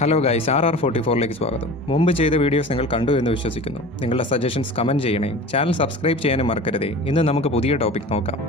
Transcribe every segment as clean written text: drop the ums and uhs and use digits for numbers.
Hello guys, RR44ലേക്ക് സ്വാഗതം. മുമ്പ് ചെയ്ത വീഡിയോസ് നിങ്ങൾ കണ്ടു എന്ന് വിശ്വസിക്കുന്നു. നിങ്ങളുടെ സജഷൻസ് കമൻറ്റ് ചെയ്യണേ, ചാനൽ സബ്സ്ക്രൈബ് ചെയ്യാനും മറക്കരുതേ. ഇന്ന് നമുക്ക് പുതിയ ടോപ്പിക് നോക്കാം.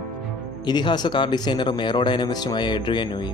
ഇതിഹാസ കാർ ഡിസൈനറും എയറോഡൈനാമിസ്റ്റുമായ എഡ്രിയൻ ന്യൂയി.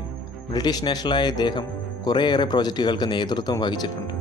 ബ്രിട്ടീഷ് നാഷണലായ ഇദ്ദേഹം കുറേയേറെ പ്രോജക്റ്റുകൾക്ക് നേതൃത്വം വഹിച്ചിട്ടുണ്ട്.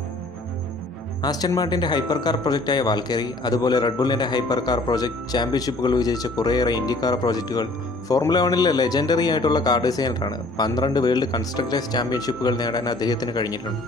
ആസ്റ്റൺ മാർട്ടിൻ്റെ ഹൈപ്പർ കാർ പ്രൊജക്റ്റായ വാൽക്കേറി, അതുപോലെ റെഡ്ബുള്ളിൻ്റെ ഹൈപ്പർ കാർ പ്രൊജക്ട്, ചാമ്പ്യൻഷിപ്പുകൾ വിജയിച്ച കുറേയേറെ ഇൻഡിക്കാർ പ്രോജക്റ്റുകൾ. ഫോർമുല 1 ലെജൻഡറി ആയിട്ടുള്ള കാർ ഡിസൈനറാണ്. 12 വേൾഡ് കൺസ്ട്രക്ടേഴ്സ് ചാമ്പ്യൻഷിപ്പുകൾ നേടാൻ അദ്ദേഹത്തിന് കഴിഞ്ഞിട്ടുണ്ട്.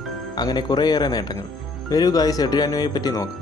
അങ്ങനെ കുറേയേറെ നേട്ടങ്ങൾ. വരൂ ഗായ്സ്, എഡ്രിയൻ ന്യൂയെ പറ്റി നോക്കാം.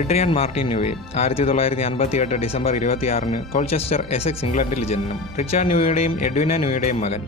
എഡ്രിയൻ മാർട്ടിൻ ന്യൂയി 1958 ഡിസംബർ 26 കോൾച്ചസ്റ്റർ, എസെക്സ്, ഇംഗ്ലണ്ടിൽ ജനനം. റിച്ചാർഡ് ന്യൂയിയുടെയും എഡ്വിന ന്യൂയിയുടെയും മകൻ.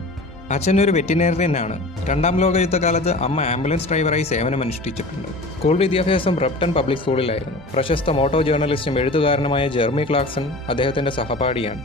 അച്ഛൻ ഒരു വെറ്റിനേറിയനാണ്. രണ്ടാം ലോകയുദ്ധകാലത്ത് അമ്മ ആംബുലൻസ് ഡ്രൈവറായി സേവനമനുഷ്ഠിച്ചിട്ടുണ്ട്. സ്കൂൾ വിദ്യാഭ്യാസം ബ്രപ്റ്റൺ പബ്ലിക് സ്കൂളിലായിരുന്നു. പ്രശസ്ത മോട്ടോ ജേർണലിസ്റ്റും എഴുത്തുകാരനുമായ ജെർമി ക്ലാർക്സൺ അദ്ദേഹത്തിൻ്റെ സഹപാഠിയാണ്.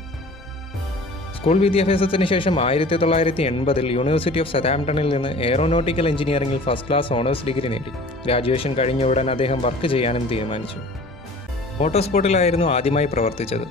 സ്കൂൾ വിദ്യാഭ്യാസത്തിന് ശേഷം 1980 യൂണിവേഴ്സിറ്റി ഓഫ് സതാംപ്ടണിൽ നിന്ന് എയറോനോട്ടിക്കൽ എഞ്ചിനീയറിംഗിൽ ഫസ്റ്റ് ക്ലാസ് ഓണേഴ്സ് ഡിഗ്രി നേടി. ഗ്രാജുവേഷൻ കഴിഞ്ഞ ഉടൻ അദ്ദേഹം വർക്ക് ചെയ്യാനും തീരുമാനിച്ചു. മോട്ടോസ്പോർട്ടിലായിരുന്നു ആദ്യമായി പ്രവർത്തിച്ചത്.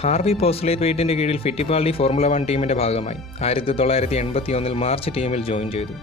ഹാർവി പോസ്റ്റ്ലേറ്റ് വെയ്റ്റിൻ്റെ കീഴിൽ ഫിറ്റിപ്പാൾഡി ഫോർമുല 1 ടീമിൻ്റെ ഭാഗമായി 1981 മാർച്ച് ടീമിൽ ജോയിൻ ചെയ്തു.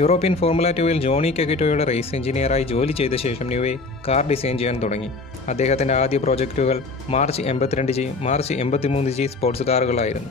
യൂറോപ്യൻ ഫോർമുല 2 ജോണി കെഗറ്റോയുടെ റേസ് എഞ്ചിനീയറായി ജോലി ചെയ്ത ശേഷം ന്യൂവേ കാർ ഡിസൈൻ ചെയ്യാൻ തുടങ്ങി. അദ്ദേഹത്തിൻ്റെ ആദ്യ പ്രോജക്റ്റുകൾ March 82G, March 83G sports കാറുകളായിരുന്നു.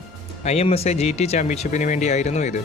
IMSA GT ചാമ്പ്യൻഷിപ്പിന് വേണ്ടിയായിരുന്നു ഇത്.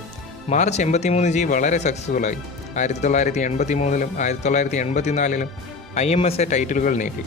മാർച്ച് 83G വളരെ സക്സസ്ഫുള്ളായി. 1983 1984 IMSA ടൈറ്റിലുകൾ നേടി.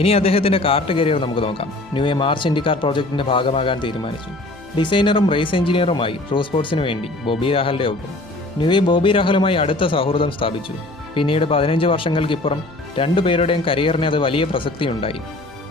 ഇനി അദ്ദേഹത്തിൻ്റെ കാർട്ട് കരിയർ നമുക്ക് നോക്കാം. ന്യൂവേ മാർച്ച് ഇൻഡിക്കാർ പ്രോജക്റ്റിൻ്റെ ഭാഗമാകാൻ തീരുമാനിച്ചു. ഡിസൈനറും റേസ് എഞ്ചിനീയറുമായി ട്രൂ സ്പോർട്സിന് വേണ്ടി ബോബി രാഹലിൻ്റെ ഒപ്പം. ന്യൂവേ ബോബി രാഹലുമായി അടുത്ത സൗഹൃദം സ്ഥാപിച്ചു. പിന്നീട് 15 വർഷങ്ങൾക്കിപ്പുറം രണ്ടുപേരുടെയും കരിയറിന് അത് വലിയ പ്രസക്തിയുണ്ടായി.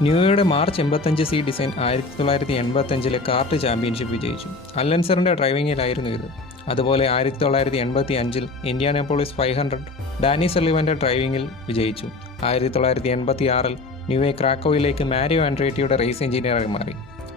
ന്യൂവയുടെ March 85C design 1985 CART championship വിജയിച്ചു. അലൻസറിൻ്റെ ഡ്രൈവിങ്ങിലായിരുന്നു ഇത്. അതുപോലെ 1985 ഇന്ത്യാനാപോളിസ് 500 ഡാനി സള്ളിവൻ്റെ ഡ്രൈവിങ്ങിൽ വിജയിച്ചു. 1986 ന്യൂവേ ക്രാക്കോയിലേക്ക് മാരിയോ ആൻഡ്രേറ്റിയുടെ റേസ് എഞ്ചിനീയറായി മാറി.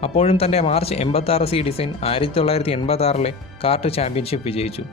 അപ്പോഴും തൻ്റെ March 86C design 1986 cart championship വിജയിച്ചു.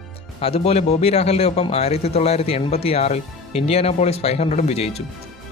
അതുപോലെ ബോബി രാഹലിൻ്റെ ഒപ്പം 1986 ഇന്ത്യാനാപോളിസ് 500 വിജയിച്ചു.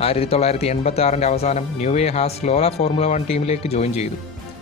1986 അവസാനം ന്യൂവേ ഹാസ് ലോറ ഫോർമുല 1 ടീമിലേക്ക് ജോയിൻ ചെയ്തു.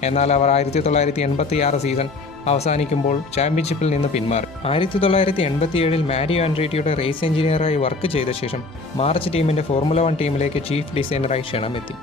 എന്നാൽ അവർ 1986 സീസൺ അവസാനിക്കുമ്പോൾ ചാമ്പ്യൻഷിപ്പിൽ നിന്ന് പിന്മാറി. 1987 മാരിയോ ആൻഡ്രേറ്റിയുടെ റേസ് എഞ്ചിനീയറായി വർക്ക് ചെയ്ത ശേഷം മാർച്ച് ടീമിൻ്റെ ഫോർമുല 1 ടീമിലേക്ക് ചീഫ് ഡിസൈനറായി ക്ഷണമെത്തി.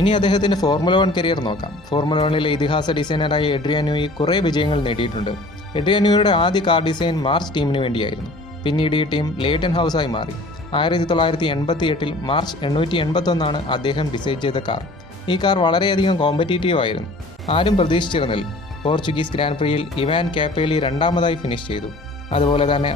ഇനി അദ്ദേഹത്തിൻ്റെ ഫോർമുല 1 കരിയർ നോക്കാം. ഫോർമുല 1 ഇതിഹാസ ഡിസൈനറായ എഡ്രിയൻ ന്യൂയി കുറേ വിജയങ്ങൾ നേടിയിട്ടുണ്ട്. എഡ്രിയൻ ന്യൂയിയുടെ ആദ്യ കാർ ഡിസൈൻ മാർച്ച് ടീമിന് വേണ്ടിയായിരുന്നു. പിന്നീട് ഈ ടീം ലേറ്റൻ ഹൗസായി മാറി. 1988 മാർച്ച് 881 അദ്ദേഹം ഡിസൈൻ ചെയ്ത കാർ. ഈ കാർ വളരെയധികം കോമ്പറ്റീറ്റീവ് ആയിരുന്നു. ആരും പ്രതീക്ഷിച്ചിരുന്നില്ല. പോർച്ചുഗീസ് ഗ്രാൻഡ് പ്രിയിൽ ഇവാൻ കാപ്പേലി രണ്ടാമതായി ഫിനിഷ് ചെയ്തു. അതുപോലെ തന്നെ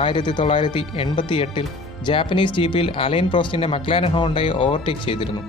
1988 ജാപ്പനീസ് ജീപ്പിൽ അലൈൻ പ്രോസ്റ്റിൻ്റെ മക്ലാരൻ ഹോണ്ടയെ ഓവർടേക്ക് ചെയ്തിരുന്നു.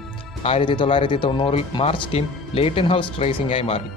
1990 മാർച്ച് ടീം ലേറ്റൻ ഹൗസ് റേസിംഗായി മാറി.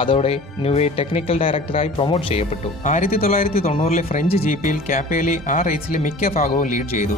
അതോടെ ന്യൂവേ ടെക്നിക്കൽ ഡയറക്ടറായി പ്രൊമോട്ട് ചെയ്യപ്പെട്ടു. 1990 ഫ്രഞ്ച് ജീപ്പിൽ കാപ്പേലി ആ റേസിലെ മിക്ക ഭാഗവും ലീഡ് ചെയ്തു.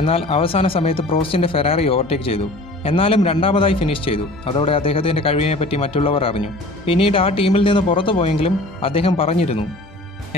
എന്നാൽ അവസാന സമയത്ത് പ്രോസ്റ്റിൻ്റെ ഫെറാറി ഓവർടേക്ക് ചെയ്തു. എന്നാലും രണ്ടാമതായി ഫിനിഷ് ചെയ്തു. അതോടെ അദ്ദേഹത്തിൻ്റെ കഴിവിനെ പറ്റി മറ്റുള്ളവർ അറിഞ്ഞു. പിന്നീട് ആ ടീമിൽ നിന്ന് പുറത്തു പോയെങ്കിലും അദ്ദേഹം പറഞ്ഞിരുന്നു,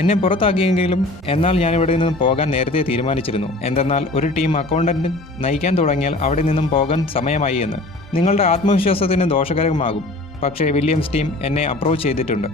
എന്നെ പുറത്താക്കിയെങ്കിലും എന്നാൽ ഞാനിവിടെ നിന്നും പോകാൻ നേരത്തെ തീരുമാനിച്ചിരുന്നു. എന്തെന്നാൽ ഒരു ടീം അക്കൗണ്ടന്റ് നയിക്കാൻ തുടങ്ങിയാൽ അവിടെ നിന്നും പോകാൻ സമയമായി എന്ന്. നിങ്ങളുടെ ആത്മവിശ്വാസത്തിന് ദോഷകരമാകും. പക്ഷേ വില്യംസ് ടീം എന്നെ അപ്രോച്ച് ചെയ്തിട്ടുണ്ട്.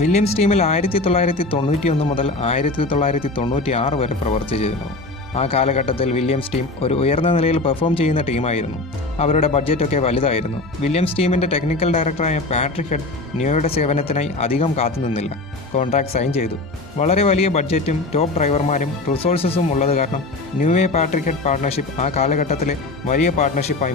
വില്യംസ് ടീമിൽ 1991 മുതൽ 1996 വരെ പ്രവർത്തിച്ചിരുന്നു. ആ കാലഘട്ടത്തിൽ വില്യംസ് ടീം ഒരു ഉയർന്ന നിലയിൽ പെർഫോം ചെയ്യുന്ന ടീമായിരുന്നു. അവരുടെ ബഡ്ജറ്റൊക്കെ വലുതായിരുന്നു. വില്യംസ് ടീമിൻ്റെ ടെക്നിക്കൽ ഡയറക്ടറായ പാട്രിക് ഹെഡ് ന്യൂയുടെ സേവനത്തിനായി അധികം കാത്തുനിന്നില്ല. കോൺട്രാക്ട് സൈൻ ചെയ്തു. വളരെ വലിയ ബഡ്ജറ്റും ടോപ്പ് ഡ്രൈവർമാരും റിസോഴ്സസും ഉള്ളത് കാരണം ന്യൂവേ പാട്രിക് ഹെഡ് പാർട്ട്ണർഷിപ്പ് ആ കാലഘട്ടത്തിലെ വലിയ പാർട്ട്ണർഷിപ്പായി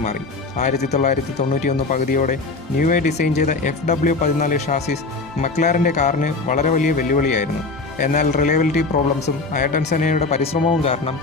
മാറി. 1991 പകുതിയോടെ ന്യൂവേ ഡിസൈൻ ചെയ്ത FW14 ഷാസിസ് മക്ലാരൻ്റെ കാറിന് വളരെ വലിയ വെല്ലുവിളിയായിരുന്നു. എന്നാൽ റിലയബിലിറ്റി പ്രോബ്ലംസും അയർട്ടൺ സെനയുടെ പരിശ്രമവും കാരണം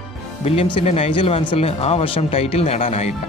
വില്യംസിൻ്റെ നൈജൽ വാൻസലിന് ആ വർഷം ടൈറ്റിൽ നേടാനായില്ല.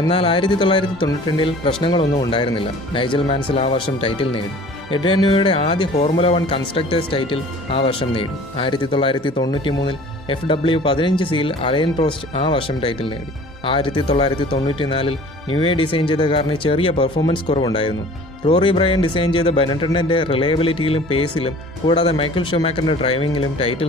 എന്നാൽ 1992 പ്രശ്നങ്ങളൊന്നും ഉണ്ടായിരുന്നില്ല. നൈജൽ മാൻസൽ ആ വർഷം ടൈറ്റിൽ നേടി. എഡ്രിയൻ ന്യൂയിയുടെ ആദ്യ ഫോർമുല 1 കൺസ്ട്രക്ടേഴ്സ് ടൈറ്റിൽ ആ വർഷം നേടി. 1993 FW15Cയിൽ അലൈൻ പ്രോസ്റ്റ് ആ വർഷം ടൈറ്റിൽ നേടി. 1994 ന്യൂവേ ഡിസൈൻ ചെയ്ത കാറിന് ചെറിയ പെർഫോമൻസ് കുറവുണ്ടായിരുന്നു. റോറി ബ്രയൻ ഡിസൈൻ ചെയ്ത ബെനറ്റണിൻ്റെ റിലയബിലിറ്റിയിലും പേസിലും കൂടാതെ മൈക്കിൾ ഷൂമാക്കറിൻ്റെ ഡ്രൈവിങ്ങിലും ടൈറ്റിൽ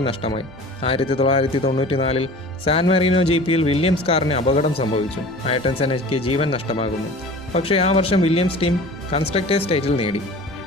നഷ്ടമായി. 1994 സാൻ മറീനോ GPയിൽ വില്യംസ് കാറിന് അപകടം സംഭവിച്ചു. അയർട്ടൺ സെനയ്ക്ക് ജീവൻ നഷ്ടമാകുന്നു. പക്ഷേ ആ വർഷം വില്യംസ് ടീം കൺസ്ട്രക്ടേഴ്സ് ടൈറ്റിൽ നേടി.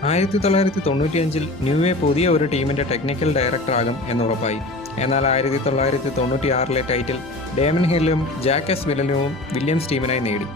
1995 ന്യൂവെ പുതിയ ഒരു ടീമിൻ്റെ ടെക്നിക്കൽ ഡയറക്ടറാകും എന്നുറപ്പായി. എന്നാൽ 1996 ടൈറ്റിൽ ഡേമൻ ഹില്ലും ജാക്കസ് വില്ലനുവും വില്യംസ് ടീമിനായി നേടി.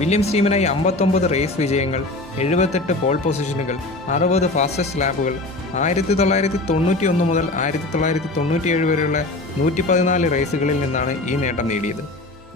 വില്യംസ് ടീമിനായി 59 റേസ് വിജയങ്ങൾ, 78 പോൾ പൊസിഷനുകൾ, 60 ഫാസ്റ്റസ്റ്റ് ലാപ്പുകൾ. 1991 മുതൽ 1997 വരെയുള്ള 114 റേസുകളിൽ നിന്നാണ് ഈ നേട്ടം നേടിയത്.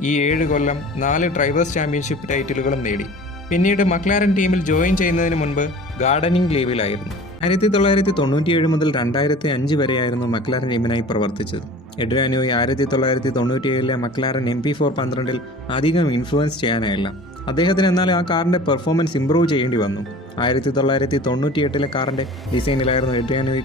ഈ 7 കൊല്ലം 4 ഡ്രൈവേഴ്സ് ചാമ്പ്യൻഷിപ്പ് ടൈറ്റിലുകളും നേടി. പിന്നീട് മക്ലാരൻ ടീമിൽ ജോയിൻ ചെയ്യുന്നതിന് മുൻപ് ഗാർഡനിങ് ലീവിലായിരുന്നു. 1997 മുതൽ 2005 വരെയായിരുന്നു മക്ലാരൻ ടീമിനായി പ്രവർത്തിച്ചത്. എഡ്രിയാൻ ന്യൂയി 1997 മക്ലാരൻ MP412 അധികം ഇൻഫ്ലുവൻസ് ചെയ്യാനായില്ല. അദ്ദേഹത്തിന് എന്നാൽ ആ കാറിൻ്റെ പെർഫോമൻസ് ഇംപ്രൂവ് ചെയ്യേണ്ടി വന്നു. 1998 കാറിൻ്റെ ഡിസൈനിലായിരുന്നു എഡ്രിയാൻ ന്യൂയി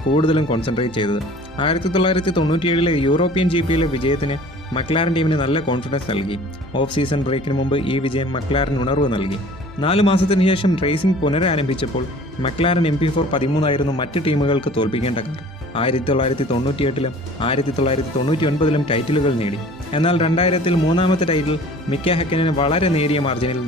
കൂടുതലും കോൺസെൻട്രേറ്റ് ചെയ്തത്. 1997 യൂറോപ്യൻ GP വിജയത്തിന് മക്ലാരൻ ടീമിന് നല്ല കോൺഫിഡൻസ് നൽകി. ഓഫ് സീസൺ ബ്രേക്കിന് മുമ്പ് ഈ വിജയം മക്ലാരൻ ഉണർവ് നൽകി. 4 മാസത്തിന് ശേഷം റേസിംഗ് പുനരാരംഭിച്ചപ്പോൾ മക്ലാരൻ MP413 ആയിരുന്നു മറ്റ് ടീമുകൾക്ക് തോൽപ്പിക്കേണ്ട കാർ. 1998 1999 ടൈറ്റിലുകൾ നേടി. എന്നാൽ 2000 മൂന്നാമത്തെ ടൈറ്റിൽ മിക്ക ഹെക്കനിന് വളരെ നേരിയ മാർജിനിൽ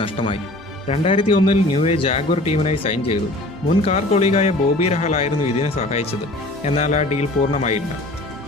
നഷ്ടമായി. 2001 ന്യൂവെ ജാഗ്വർ ടീമിനായി സൈൻ ചെയ്തു. മുൻ കാർ കൊളീഗായ ബോബി റഹൽ ആയിരുന്നു ഇതിനെ സഹായിച്ചത്. എന്നാൽ ആ ഡീൽ പൂർണ്ണമായില്ല.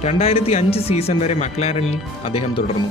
2005 സീസൺ വരെ മക്ലാരനിൽ അദ്ദേഹം തുടർന്നു.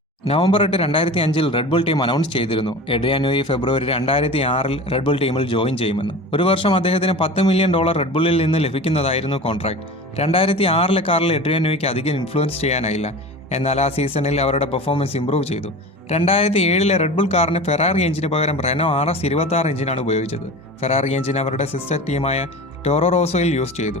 November 8, 2005 red bull team announce ചെയ്തിരുന്നു എഡ്രിയാൻ ന്യൂയി ഫെബ്രുവരി 2006 റെഡ് ബുൾ ടീമിൽ ജോയിൻ ചെയ്യുമെന്ന്. ഒരു വർഷം അദ്ദേഹത്തിന് $10 മില്യൺ റെഡ് ബുള്ളിൽ നിന്ന് ലഭിക്കുന്നതായിരുന്നു കോൺട്രാക്ട്. 2006 കാറിൽ എഡ്രിയാൻ ന്യൂയിക്ക് അധികം ഇൻഫ്ലുവൻസ് ചെയ്യാനായില്ല. എന്നാൽ ആ സീസണിൽ അവരുടെ പെർഫോമൻസ് ഇംപ്രൂവ് ചെയ്തു. 2007 റെഡ് ബുൾ കാറിന് ഫെറാറി എഞ്ചിന് പകരം റെനോ RS26 എഞ്ചിനാണ് ഉപയോഗിച്ചത്. ഫെറാറി എഞ്ചിൻ അവരുടെ സിസ്റ്റർ ടീമായ ടോറോ റോസോയിൽ യൂസ് ചെയ്തു.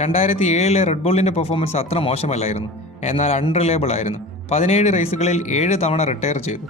2007 റെഡ് ബുള്ളിൻ്റെ പെർഫോമൻസ് അത്ര മോശമല്ലായിരുന്നു, എന്നാൽ അൺറിലയബിൾ ആയിരുന്നു. 17 റേസുകളിൽ 7 തവണ റിട്ടയർ ചെയ്തു.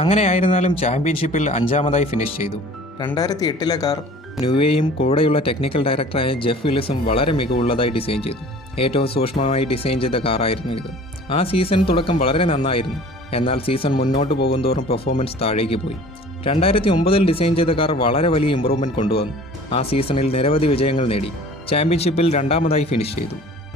അങ്ങനെയായിരുന്നാലും ചാമ്പ്യൻഷിപ്പിൽ 5ാമതായി ഫിനിഷ് ചെയ്തു. 2008 കാർ ന്യൂവേയും കൂടെയുള്ള ടെക്നിക്കൽ ഡയറക്ടറായ ജെഫ് വില്ലിസും വളരെ മികവുള്ളതായി ഡിസൈൻ ചെയ്തു. ഏറ്റവും സൂക്ഷ്മമായി ഡിസൈൻ ചെയ്ത കാറായിരുന്നു ഇത്. ആ സീസൺ തുടക്കം വളരെ നന്നായിരുന്നു, എന്നാൽ സീസൺ മുന്നോട്ട് പോകുന്തോറും പെർഫോമൻസ് താഴേക്ക് പോയി. 2009 ഡിസൈൻ ചെയ്ത കാർ വളരെ വലിയ ഇമ്പ്രൂവ്മെൻറ്റ് കൊണ്ടുവന്നു. ആ സീസണിൽ നിരവധി വിജയങ്ങൾ നേടി. ചാമ്പ്യൻഷിപ്പിൽ 2ാമതായി ഫിനിഷ് ചെയ്തു.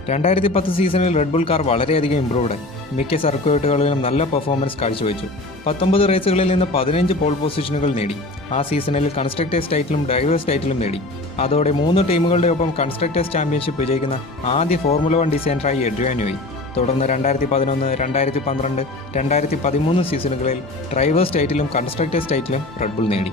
2010 സീസണിൽ റെഡ് ബുൾ കാർ വളരെയധികം ഇംപ്രൂവ്ഡായി. മിക്ക സർക്യൂട്ടുകളിലും നല്ല പെർഫോമൻസ് കാഴ്ചവെച്ചു. 19 റേസുകളിൽ നിന്ന് 15 പോൾ പൊസിഷനുകൾ നേടി. ആ സീസണിൽ കൺസ്ട്രക്ടേഴ്സ് ടൈറ്റിലും ഡ്രൈവേഴ്സ് ടൈറ്റിലും നേടി. അതോടെ 3 ടീമുകളുടെ ഒപ്പം കൺസ്ട്രക്ടേഴ്സ് ചാമ്പ്യൻഷിപ്പ് വിജയിക്കുന്ന ആദ്യ ഫോർമുല 1 ഡിസൈനറായി എഡ്രിയാൻ ന്യൂയി. തുടർന്ന് 2011, 2012, 2013 സീസണുകളിൽ ഡ്രൈവേഴ്സ് ടൈറ്റിലും കൺസ്ട്രക്ടേഴ്സ് ടൈറ്റിലും റെഡ് ബുൾ നേടി.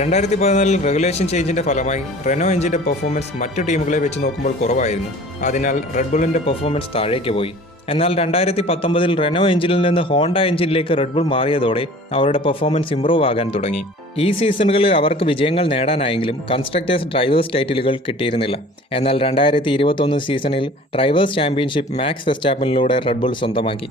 2014 റെഗുലേഷൻ ചേഞ്ചിൻ്റെ ഫലമായി റെനോ എഞ്ചിൻ്റെ പെർഫോമൻസ് മറ്റു ടീമുകളെ വെച്ച് നോക്കുമ്പോൾ കുറവായിരുന്നു. അതിനാൽ റെഡ് ബുള്ളിൻ്റെ പെർഫോമൻസ് താഴേക്ക് പോയി. എന്നാൽ 2019 റെനോ എഞ്ചിനിൽ നിന്ന് ഹോണ്ട എഞ്ചിനിലേക്ക് റെഡ് ബുൾ മാറിയതോടെ അവരുടെ പെർഫോമൻസ് ഇംപ്രൂവ് ആകാൻ തുടങ്ങി. ഈ സീസണുകളിൽ അവർക്ക് വിജയങ്ങൾ നേടാനായെങ്കിലും കൺസ്ട്രക്ടേഴ്സ് ഡ്രൈവേഴ്സ് ടൈറ്റിലുകൾ കിട്ടിയിരുന്നില്ല. എന്നാൽ 2021 സീസണിൽ ഡ്രൈവേഴ്സ് ചാമ്പ്യൻഷിപ്പ് മാക്സ് വെസ്റ്റാപ്പനിലൂടെ റെഡ് ബുൾ സ്വന്തമാക്കി.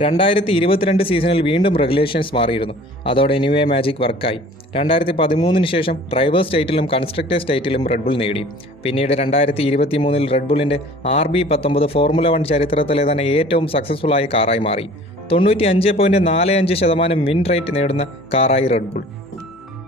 2022 സീസണിൽ വീണ്ടും റെഗുലേഷൻസ് മാറിയിരുന്നു. അതോടെ ന്യൂവേ മാജിക് വർക്കായി. 2013 ശേഷം ഡ്രൈവേഴ്സ് ടൈറ്റിലും കൺസ്ട്രക്ടേഴ്സ് ടൈറ്റിലും റെഡ് ബുൾ നേടി. പിന്നീട് 2023 റെഡ് ബുള്ളിൻ്റെ RB19 ഫോർമുല 1 ചരിത്രത്തിലെ തന്നെ ഏറ്റവും സക്സസ്ഫുൾ ആയ കാറായി മാറി. 95.45% വിൻ റേറ്റ് നേടുന്ന കാറായി റെഡ് ബുൾ.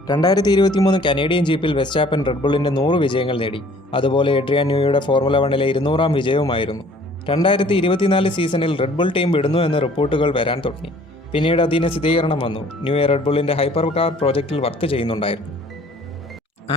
2023 കനേഡിയൻ ജീപ്പിൽ വെസ്റ്റാപ്പൻ റെഡ് ബുള്ളിൻ്റെ 100 വിജയങ്ങൾ നേടി. അതുപോലെ എഡ്രിയാൻ ന്യൂയിയുടെ ഫോർമുല 1 200ാം വിജയവുമായിരുന്നു. 2024 സീസണിൽ റെഡ് ബുൾ ടീം വിടുന്നു എന്ന റിപ്പോർട്ടുകൾ വരാൻ തുടങ്ങി. പിന്നീട് അതിന് സ്ഥിരീകരണം വന്നു. ന്യൂയെ റെഡ് ബുള്ളിൻ്റെ ഹൈപ്പർ കാർ പ്രോജക്റ്റിൽ വർക്ക് ചെയ്യുന്നുണ്ടായിരുന്നു.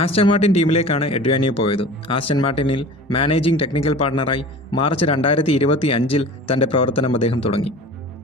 ആസ്റ്റൺ മാർട്ടിൻ ടീമിലേക്കാണ് എഡ്രിയാൻ ന്യൂയി പോയത്. ആസ്റ്റൺ മാർട്ടിനിൽ മാനേജിംഗ് ടെക്നിക്കൽ പാർട്ണറായി മാർച്ച് 2025 തൻ്റെ പ്രവർത്തനം അദ്ദേഹം തുടങ്ങി.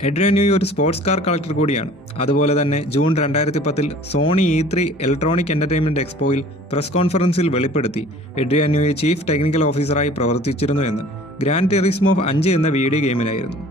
എഡ്രിയാൻ ന്യൂയി ഒരു സ്പോർട്സ് കാർ കളക്ടർ കൂടിയാണ്. അതുപോലെ തന്നെ June 2010 Sony E3 electronic entertainment എക്സ്പോയിൽ പ്രസ് കോൺഫറൻസിൽ വെളിപ്പെടുത്തി എഡ്രിയാൻ ന്യൂയി ചീഫ് ടെക്നിക്കൽ ഓഫീസറായി പ്രവർത്തിച്ചിരുന്നു എന്ന്. ഗ്രാൻഡ് ടെറിസ്മോ 5 എന്ന വീഡിയോ ഗെയിമിലായിരുന്നു.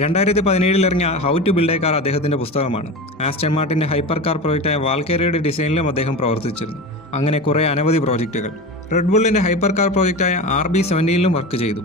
2017 ഇറങ്ങിയ how to build a car അദ്ദേഹത്തിൻ്റെ പുസ്തകമാണ്. ആസ്റ്റൺ മാർട്ടിൻ്റെ ഹൈപ്പർ കാർ പ്രോജക്റ്റായ വാൽക്കേറിയയുടെ ഡിസൈനിലും അദ്ദേഹം പ്രവർത്തിച്ചിരുന്നു. അങ്ങനെ കുറേ അനവധി പ്രോജക്റ്റുകൾ. റെഡ് ബുള്ളിൻ്റെ ഹൈപ്പർ കാർ പ്രോജക്റ്റായ RB17 വർക്ക് ചെയ്തു.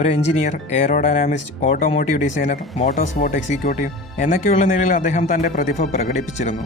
ഒരു engineer, aerodynamicist, automotive designer, motor sport executive എന്നൊക്കെയുള്ള നിലയിൽ അദ്ദേഹം തൻ്റെ പ്രതിഭ പ്രകടിപ്പിച്ചിരുന്നു.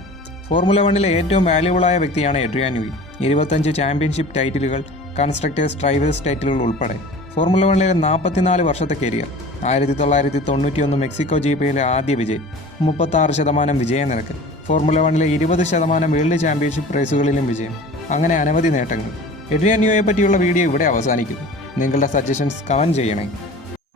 ഫോർമുല 1 ഏറ്റവും വാല്യുബിളായ വ്യക്തിയാണ് എഡ്രിയാൻ ന്യൂയി. 25 ചാമ്പ്യൻഷിപ്പ് ടൈറ്റിലുകൾ, കൺസ്ട്രക്ടേഴ്സ് ഡ്രൈവേഴ്സ് ടൈറ്റിലുകൾ ഉൾപ്പെടെ. ഫോർമുല 1 44 വർഷത്തെ കരിയർ. 1991 മെക്സിക്കോ GPയിലെ ആദ്യ വിജയം, 36% വിജയനിരക്ക്. ഫോർമുല 1 20% വേൾഡ് ചാമ്പ്യൻഷിപ്പ് റേസുകളിലും വിജയം. അങ്ങനെ അനവധി നേട്ടങ്ങൾ. എഡ്രിയാൻ ന്യൂയെ പറ്റിയുള്ള വീഡിയോ ഇവിടെ അവസാനിക്കുന്നു. നിങ്ങളുടെ സജഷൻസ് കമൻറ്റ് ചെയ്യണേ.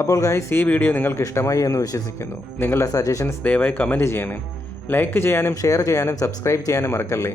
അപ്പോൾ ഗൈസ്, ഈ വീഡിയോ നിങ്ങൾക്ക് ഇഷ്ടമായി എന്ന് വിശ്വസിക്കുന്നു. നിങ്ങളുടെ സജഷൻസ് ദയവായി കമൻറ്റ് ചെയ്യണേ. ലൈക്ക് ചെയ്യാനും ഷെയർ ചെയ്യാനും സബ്സ്ക്രൈബ് ചെയ്യാനും മറക്കല്ലേ.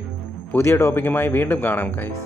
പുതിയ ടോപ്പിക്കുമായി വീണ്ടും കാണാം ഗൈസ്.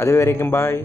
അതുവരേക്കും ബായ്.